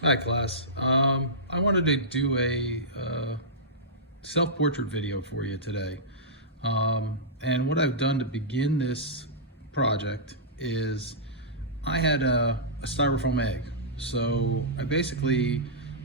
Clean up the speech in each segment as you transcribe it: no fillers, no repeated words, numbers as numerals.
Hi class. I wanted to do a self-portrait video for you today. And what I've done to begin this project is I had a styrofoam egg. So I basically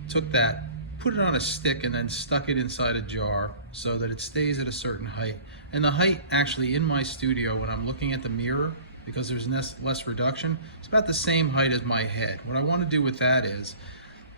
took that, put it on a stick, and then stuck it inside a jar so that it stays at a certain height. And the height actually in my studio when I'm looking at the mirror, because there's less reduction, it's about the same height as my head. What I want to do with that is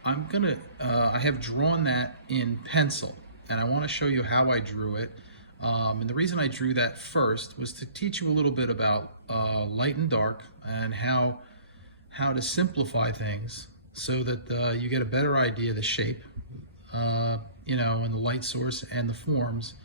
I have drawn that in pencil, and I want to show you how I drew it. And the reason I drew that first was to teach you a little bit about light and dark and how to simplify things so that you get a better idea of the shape, and the light source and the forms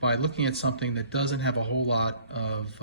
by looking at something that doesn't have a whole lot of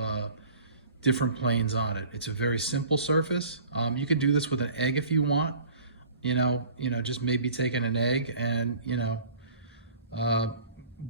different planes on it. It's a very simple surface. You can do this with an egg if you want. Just maybe taking an egg and,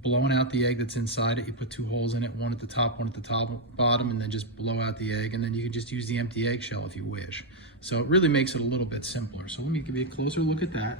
blowing out the egg that's inside it. You put two holes in it, one at the top, one at the bottom, and then just blow out the egg. And then you can just use the empty eggshell if you wish. So it really makes it a little bit simpler. So let me give you a closer look at that.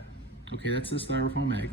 Okay, that's the styrofoam egg.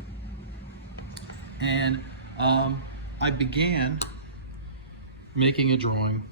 And I began making a drawing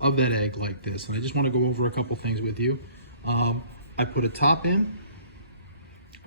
of that egg like this. And I just want to go over a couple things with you. I put a top in,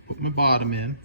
put my bottom in,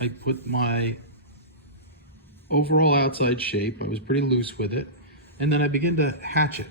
I put my overall outside shape. I was pretty loose with it. And then I begin to hatch it.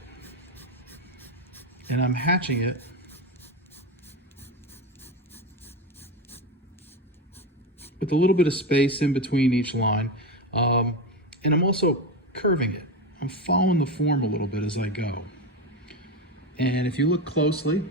And I'm hatching it with a little bit of space in between each line. And I'm also curving it. I'm following the form a little bit as I go. And if you look closely,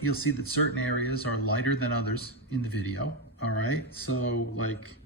you'll see that certain areas are lighter than others in the video. All right, so like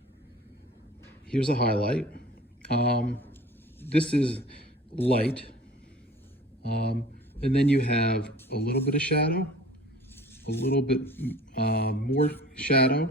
here's a highlight. This is light. And then you have a little bit of shadow, a little bit more shadow,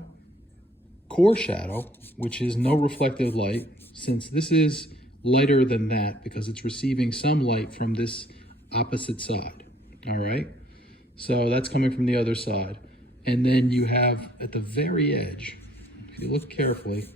core shadow, which is no reflected light, since this is lighter than that because it's receiving some light from this opposite side. All right. So that's coming from the other side. And then you have at the very edge, if you look carefully,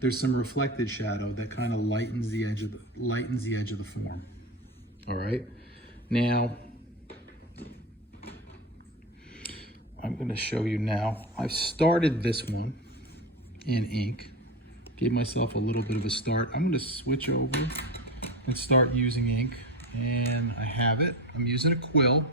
there's some reflected shadow that kind of lightens the edge of the form. All right. Now, I'm going to show you now. I've started this one in ink. Gave myself a little bit of a start. I'm going to switch over and start using ink. And I have it. I'm using a quill.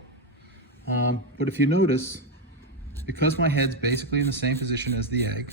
But if you notice, because my head's basically in the same position as the egg,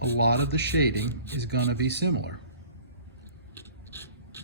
a lot of the shading is going to be similar.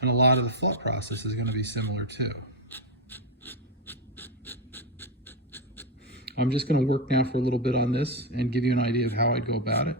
And a lot of the thought process is going to be similar too. I'm just going to work now for a little bit on this and give you an idea of how I'd go about it.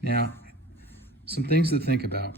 Now, some things to think about.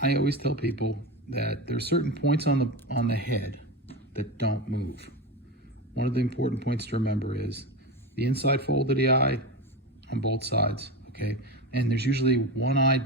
I always tell people that there are certain points on the head that don't move. One of the important points to remember is the inside fold of the eye on both sides, okay? And there's usually one eye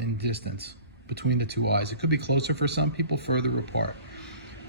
in distance between the two eyes. It could be closer for some people, further apart.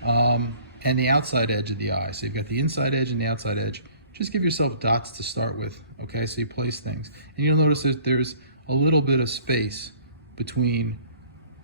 And the outside edge of the eye. So you've got the inside edge and the outside edge. Just give yourself dots to start with, okay? So you place things. And you'll notice that there's a little bit of space between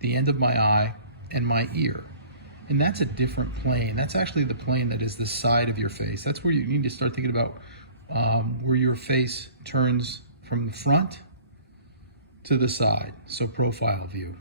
the end of my eye and my ear. And that's a different plane. That's actually the plane that is the side of your face. That's where you need to start thinking about where your face turns from the front to the side. So profile view.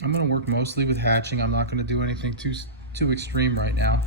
I'm going to work mostly with hatching. I'm not going to do anything too extreme right now.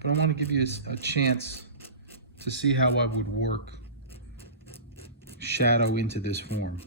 But I want to give you a chance to see how I would work shadow into this form.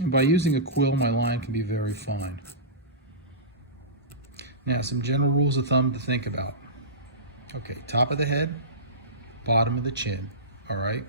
And by using a quill, my line can be very fine. Now, some general rules of thumb to think about. Okay, top of the head, bottom of the chin, all right?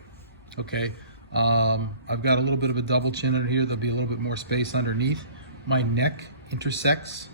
Okay, I've got a little bit of a double chin under here. There'll be a little bit more space underneath. My neck intersects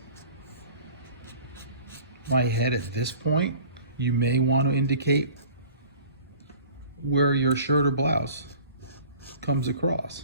my head at this point. You may want to indicate where your shirt or blouse comes across.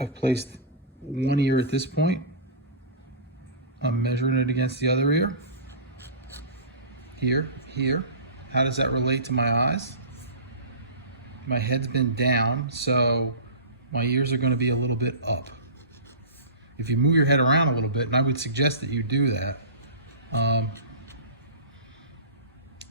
I've placed one ear at this point. I'm measuring it against the other ear. Here, here. How does that relate to my eyes? My head's been down, so my ears are going to be a little bit up. If you move your head around a little bit, and I would suggest that you do that,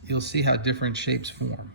you'll see how different shapes form,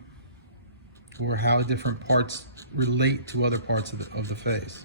or how different parts relate to other parts of the face.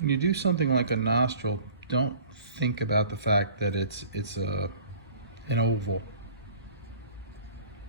When you do something like a nostril, don't think about the fact that it's an oval,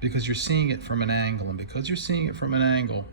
because you're seeing it from an angle, and because you're seeing it from an angle,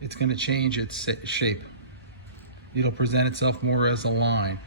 it's going to change its shape. It'll present itself more as a line.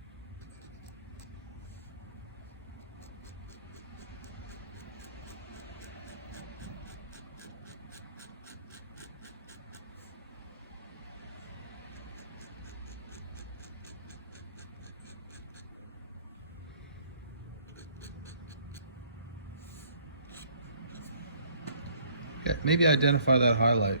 Yeah, maybe identify that highlight.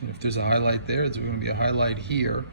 And if there's a highlight there, there's going to be a highlight here.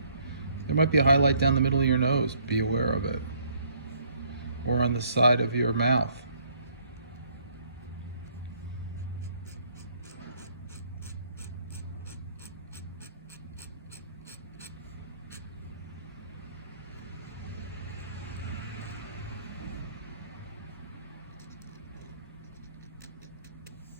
There might be a highlight down the middle of your nose. Be aware of it. Or on the side of your mouth.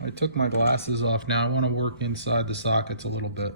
I took my glasses off. Now I want to work inside the sockets a little bit,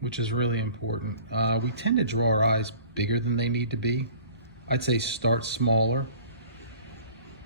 which is really important. We tend to draw our eyes bigger than they need to be. I'd say start smaller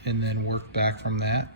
and then work back from that.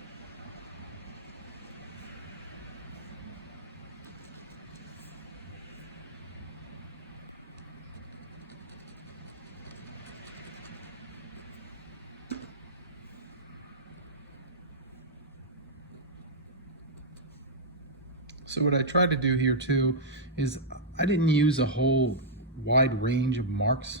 So what I tried to do here too is I didn't use a whole wide range of marks.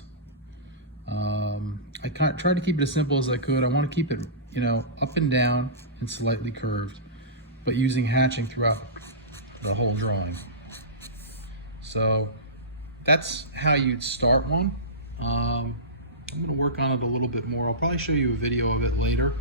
I tried to keep it as simple as I could. I want to keep it, up and down and slightly curved, but using hatching throughout the whole drawing. So that's how you'd start one. I'm going to work on it a little bit more. I'll probably show you a video of it later.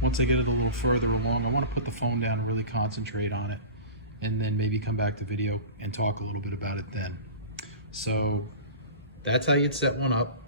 Once I get it a little further along, I want to put the phone down and really concentrate on it, and then maybe come back to video and talk a little bit about it then. So that's how you'd set one up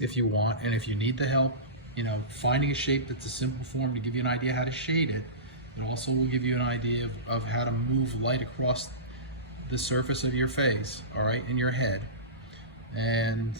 if you want. And if you need the help, finding a shape that's a simple form to give you an idea how to shade it, it also will give you an idea of how to move light across the surface of your face, all right, in your head. And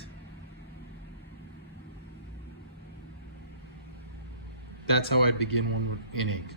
that's how I begin one in ink.